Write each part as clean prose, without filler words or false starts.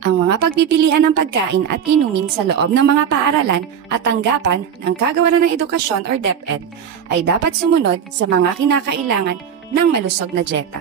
Ang mga pagpipilian ng pagkain at inumin sa loob ng mga paaralan at tanggapan ng kagawaran ng edukasyon or DepEd ay dapat sumunod sa mga kinakailangan ng malusog na dieta.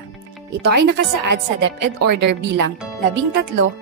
Ito ay nakasaad sa DepEd Order bilang 13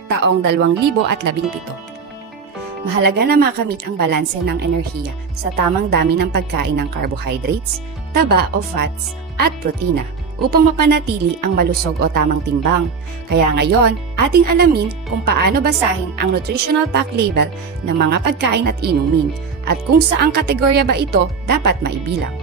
taong 2017. Mahalaga na makamit ang balanse ng enerhiya sa tamang dami ng pagkain ng carbohydrates, taba o fats at protina upang mapanatili ang malusog o tamang timbang. Kaya ngayon, ating alamin kung paano basahin ang nutritional pack label ng mga pagkain at inumin at kung saang kategorya ba ito dapat maibilang.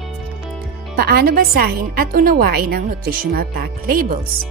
Paano basahin at unawain ang nutritional pack labels?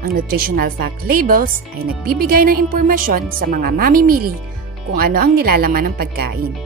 Ang nutritional pack labels ay nagbibigay ng impormasyon sa mga mamimili kung ano ang nilalaman ng pagkain.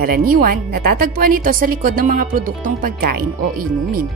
Karaniwan, natatagpuan ito sa likod ng mga produktong pagkain o inumin.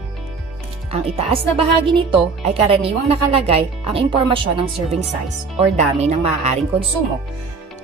Ang itaas na bahagi nito ay karaniwang nakalagay ang impormasyon ng serving size or dami ng maaaring konsumo,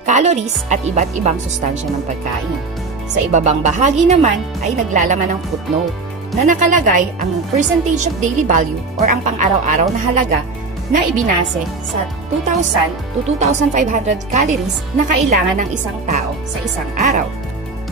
calories at iba't ibang sustansya ng pagkain. Sa ibabang bahagi naman ay naglalaman ng footnote na nakalagay ang percentage of daily value or ang pang-araw-araw na halaga na ibinase sa 2,000 to 2,500 calories na kailangan ng isang tao sa isang araw.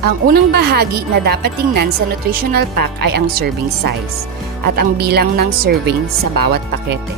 Ang unang bahagi na dapat tingnan sa nutritional pack ay ang serving size at ang bilang ng serving sa bawat pakete.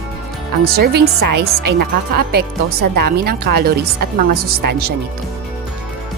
Ang serving size ay nakakaapekto sa dami ng calories at mga sustansya nito.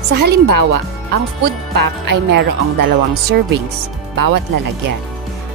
Sa halimbawa, ang food pack ay mayroong 2 servings, bawat lalagyan.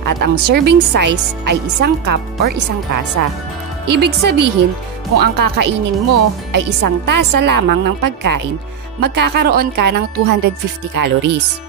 At ang serving size ay 1 cup or 1 tasa. Ibig sabihin, kung ang kakainin mo ay 1 tasa lamang ng pagkain, magkakaroon ka ng 250 calories.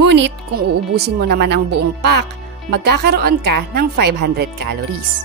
Ngunit kung uubusin mo naman ang buong pack, magkakaroon ka ng 500 calories.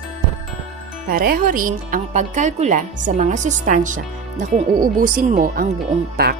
Pareho rin ang pagkalkula sa mga sustansya na kung uubusin mo ang buong pack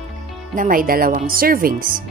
na may 2 servings.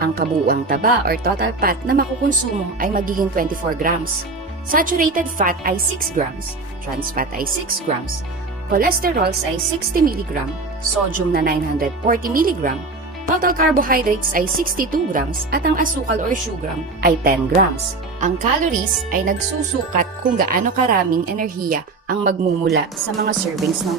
Ang kabuuang taba or total fat na makukonsumo ay magiging 24 grams. Saturated fat ay 6 grams, trans fat ay 6 grams, cholesterols ay 60 mg, sodium na 940 mg, total carbohydrates ay 62 grams at ang asukal or sugar ay 10 grams. Ang calories ay nagsusukat kung gaano karaming enerhiya ang magmumula sa mga servings ng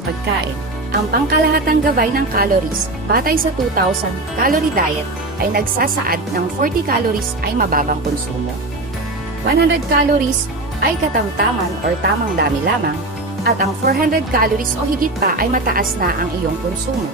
pagkain. Ang pangkalahatang gabay ng calories batay sa 2,000 calorie diet ay nagsasaad ng 40 calories ay mababang konsumo. 100 calories ay katamtaman or tamang dami lamang at ang 400 calories o higit pa ay mataas na ang iyong konsumo.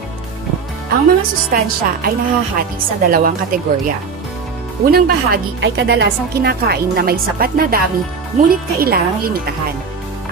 Ang mga sustansya ay nahahati sa 2 kategorya. Unang bahagi ay kadalasang kinakain na may sapat na dami ngunit kailangang limitahan.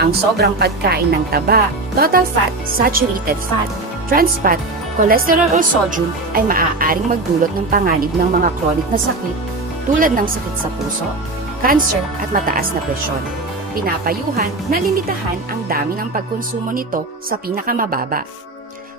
Ang sobrang pagkain ng taba, total fat, saturated fat, trans fat, cholesterol o sodium ay maaaring magdulot ng panganib ng mga chronic na sakit tulad ng sakit sa puso, cancer at mataas na presyon. Pinapayuhan na limitahan ang dami ng pagkonsumo nito sa pinakamababa.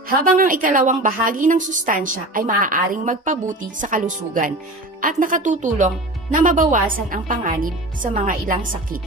Habang ang ikalawang bahagi ng sustansya ay maaaring magpabuti sa kalusugan at nakatutulong na mabawasan ang panganib sa mga ilang sakit.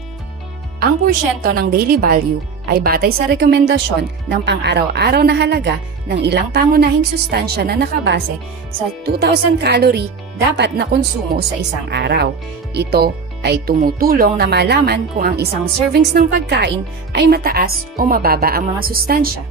Ang porsyento ng daily value ay batay sa rekomendasyon ng pang-araw-araw na halaga ng ilang pangunahing sustansya na nakabase sa 2,000 calorie dapat na konsumo sa isang araw. Ito ay tumutulong na malaman kung ang isang servings ng pagkain ay mataas o mababa ang mga sustansya.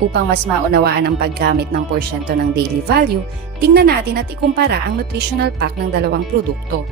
Upang mas maunawaan ang paggamit ng porsyento ng daily value, tingnan natin at ikumpara ang nutritional pack ng 2 produkto.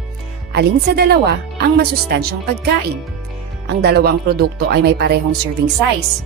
Alin sa dalawa ang masustansyang pagkain? Ang 2 produkto ay may parehong serving size.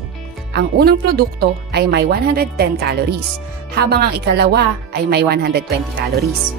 Ang unang produkto ay may 110 calories, habang ang ikalawa ay may 120 calories.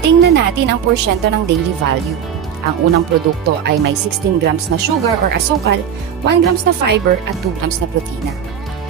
Tingnan natin ang porsyento ng daily value. Ang unang produkto ay may 16 grams na sugar or asukal, 1 grams na fiber at 2 grams na protina.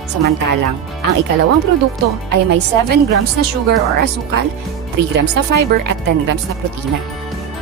Samantalang, ang ikalawang produkto ay may 7 grams na sugar or asukal, 3 grams na fiber at 10 grams na protina.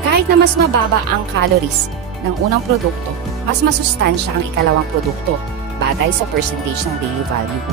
Kahit na mas mababa ang calories ng unang produkto, mas masustansya ang ikalawang produkto batay sa percentage ng daily value.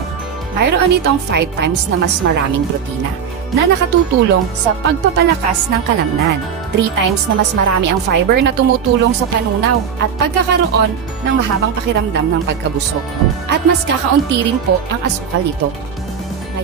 Mayroon itong 5 times na mas maraming protina na nakatutulong sa pagpapalakas ng kalamnan, 3 times na mas marami ang fiber na tumutulong sa panunaw at pagkakaroon ng mahabang pakiramdam ng pagkabusog, at mas kakaunti rin po ang asukal nito.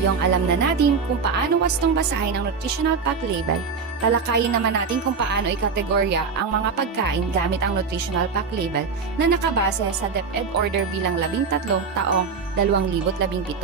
Ngayong alam na natin kung paano wastong basahin ang nutritional pack label, talakayin naman natin kung paano ikategorya ang mga pagkain gamit ang nutritional pack label na nakabase sa DepEd Order bilang 13 taong 2017.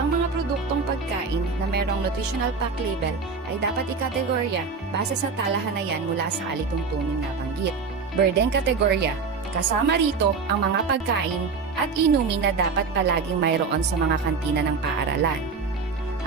Ang mga produktong pagkain na mayroong nutritional pack label ay dapat ikategorya base sa talahanayan mula sa alituntunin na banggit. Burden kategorya. Kasama rito ang mga pagkain at inumin na dapat palaging mayroon sa mga kantina ng paaralan.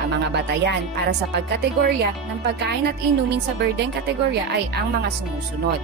Ang mga batayan para sa pagkategorya ng pagkain at inumin sa burden kategorya ay ang mga sumusunod.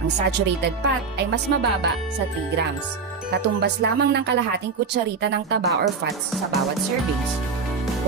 Ang saturated fat ay mas mababa sa 3 grams. Katumbas lamang ng kalahating kutsarita ng taba or fats sa bawat servings.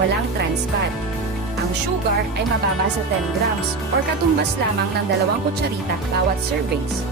Walang trans fat. Ang sugar ay mababa sa 10 grams or katumbas lamang ng 2 kutsarita bawat servings.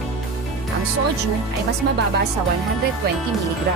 Ang sodium ay mas mababa sa 120 mg,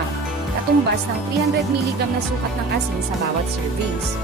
katumbas ng 300 mg na sukat ng asin sa bawat servings.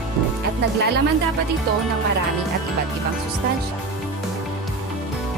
At naglalaman dapat ito ng maraming at iba't ibang sustansya.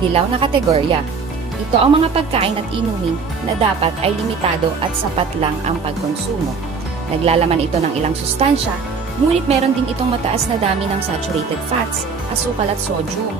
Dilaw na kategorya. Ito ang mga pagkain at inumin na dapat ay limitado at sapat lang ang pagkonsumo. Naglalaman ito ng ilang sustansya, ngunit meron din itong mataas na dami ng saturated fats, asukal at sodium.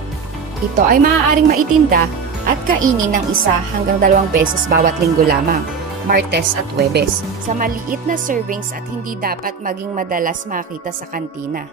Ito ay maaaring maitinda at kainin ng 1 hanggang 2 beses bawat linggo lamang, Martes at Huwebes, sa maliit na servings at hindi dapat maging madalas makita sa kantina.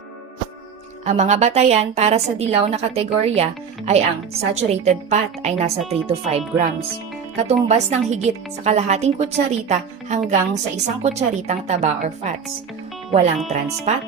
Ang mga batayan para sa dilaw na kategorya ay ang saturated fat ay nasa 3 to 5 grams, katumbas ng higit sa kalahating kutsarita hanggang sa 1 kutsaritang taba or fats. Walang trans fat.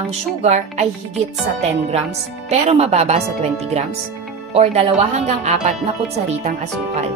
Ang sugar ay higit sa 10 grams pero mababa sa 20 grams or 2 hanggang 4 na kutsaritang asukal.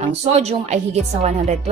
Ang sodium ay higit sa 120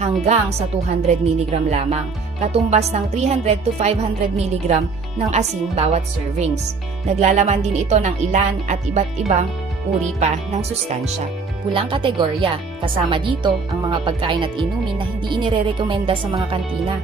hanggang sa 200 mg lamang, katumbas ng 300 to 500 mg ng asin bawat servings. Naglalaman din ito ng ilan at iba't ibang uri pa ng sustansya. Pulang kategorya, kasama dito ang mga pagkain at inumin na hindi inirerekomenda sa mga kantina.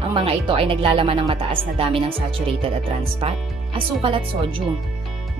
Ang mga ito ay naglalaman ng mataas na dami ng saturated at trans fat, asukal at sodium.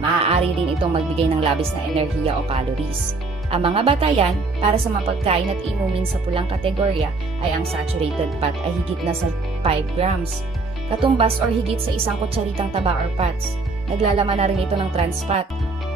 Maaari rin itong magbigay ng labis na enerhiya o calories. Ang mga batayan para sa mga pagkain at inumin sa pulang kategorya ay ang saturated fat ay higit na sa 5 grams, katumbas or higit sa 1 kutsaritang taba or fats. Naglalaman na rin ito ng trans fat.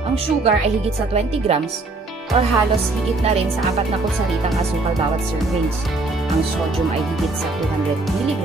Ang sugar ay higit sa 20 grams or halos higit na rin sa 4 na kutsaritang asukal bawat servings. Ang sodium ay higit sa 200 mg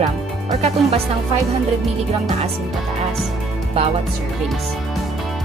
or katumbas ng 500 mg na asin pataas bawat servings.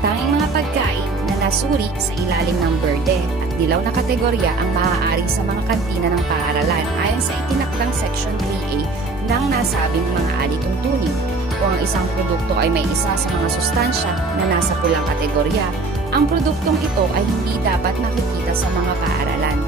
Tanging mga pagkain na nasuri sa ilalim ng burden at dilaw na kategorya ang maaari sa mga kantina ng paaralan ayon sa itinakdang Section 3A ng nasabing mga alituntunin. Kung ang isang produkto ay may isa sa mga sustansya na nasa pulang kategorya, ang produktong ito ay hindi dapat makikita sa mga paaralan.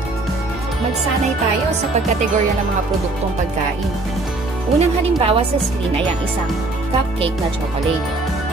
Magsanay tayo sa pagkategorya ng mga produktong pagkain. Unang halimbawa sa screen ay ang isang cupcake na chocolate.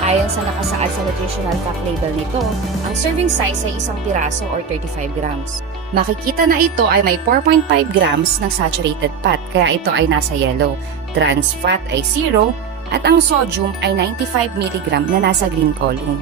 Ayon sa nakasaad sa nutritional pack label nito, ang serving size ay 1 piraso or 35 grams. Makikita na ito ay may 4.5 grams ng saturated fat, kaya ito ay nasa yellow. Trans fat ay 0 at ang sodium ay 95 mg na nasa green column.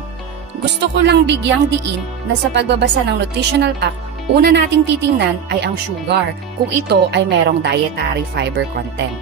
Gusto ko lang bigyang diin na sa pagbabasa ng nutritional pack, una nating titingnan ay ang sugar kung ito ay merong dietary fiber content.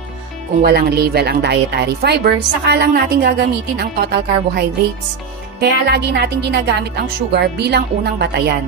Kung walang label ang dietary fiber, saka lang natin gagamitin ang total carbohydrates. Kaya lagi natin ginagamit ang sugar bilang unang batayan.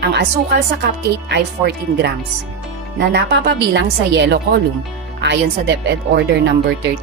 Ang asukal sa cupcake ay 14 grams, na napapabilang sa yellow column. Ayon sa DepEd Order No. 13,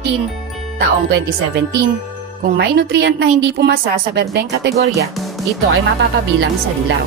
taong 2017, kung may nutrient na hindi pumasa sa berdeng kategorya, ito ay mapapabilang sa dilaw.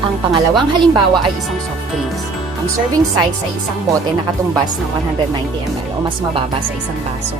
Ang pangalawang halimbawa ay isang soft drinks. Ang serving size ay 1 bote na katumbas ng 190 ml o mas mababa sa 1 baso.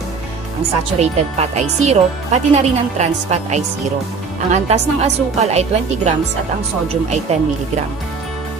Ang saturated fat ay 0, pati na rin ang trans fat ay 0. Ang antas ng asukal ay 20 grams at ang sodium ay 10 mg.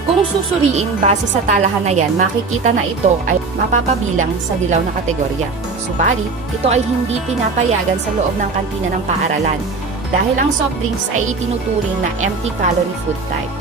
Kung susuriin base sa talahanayan, makikita na ito ay mapapabilang sa dilaw na kategorya. Subalit, ito ay hindi pinapayagan sa loob ng kantina ng paaralan dahil ang soft drinks ay itinuturing na empty calorie food type.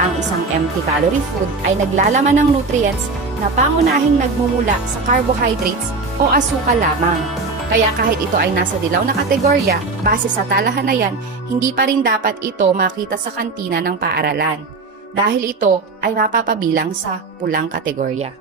Ang isang empty calorie food ay naglalaman ng nutrients na pangunahing nagmumula sa carbohydrates o asukal lamang. Kaya kahit ito ay nasa dilaw na kategorya, base sa talahanayan, hindi pa rin dapat ito makita sa kantina ng paaralan dahil ito ay mapapabilang sa pulang kategorya.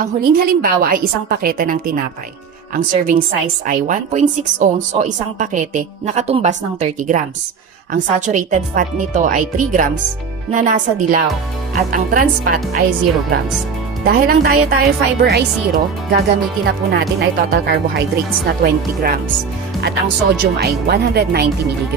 Ang huling halimbawa ay isang pakete ng tinapay. Ang serving size ay 1.6 ounce o isang pakete na katumbas ng 30 grams. Ang saturated fat nito ay 3 grams na nasa dilaw at ang trans fat ay 0 grams. Dahil ang dietary fiber ay 0, gagamitin na po natin ay total carbohydrates na 20 grams at ang sodium ay 190 mg.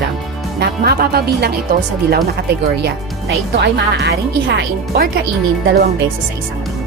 Na mapapabilang ito sa dilaw na kategorya na ito ay maaaring ihain or kainin 2 beses sa isang linggo.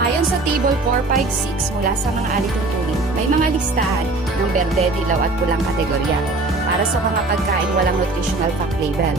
Ayon sa Table 456 mula sa mga alituntunin, may mga listahan ng berde, dilaw at pulang kategorya para sa mga pagkain walang nutritional fact label.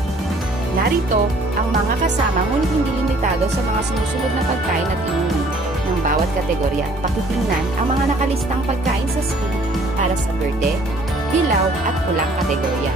Narito ang mga kasama ngunit hindi limitado sa mga sumusunod na pagkain at inumin ng bawat kategorya. Pakitingnan ang mga nakalistang pagkain sa screen para sa berde, dilaw at pulang kategorya.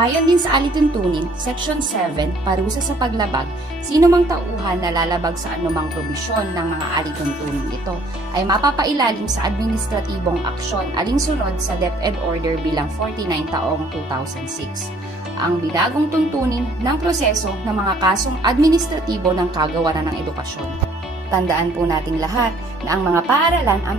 Ayon din sa alituntunin, Section 7, parusa sa paglabag, sino mang tauhan na lalabag sa anumang probisyon ng mga alituntunin ito ay mapapailalim sa administratibong aksyon alinsunod sa DepEd Order bilang 49 taong 2006. Ang binagong tuntunin ng proseso ng mga kasong administratibo ng kagawaran ng edukasyon. Tandaan po nating lahat na ang mga paaralan ang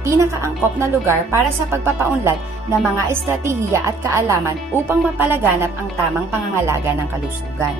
pinakaangkop na lugar para sa pagpapaunlad ng mga estratehiya at kaalaman upang mapalaganap ang tamang pangangalaga ng kalusugan.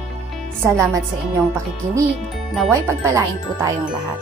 Salamat sa inyong pakikinig, naway pagpalain po tayong lahat.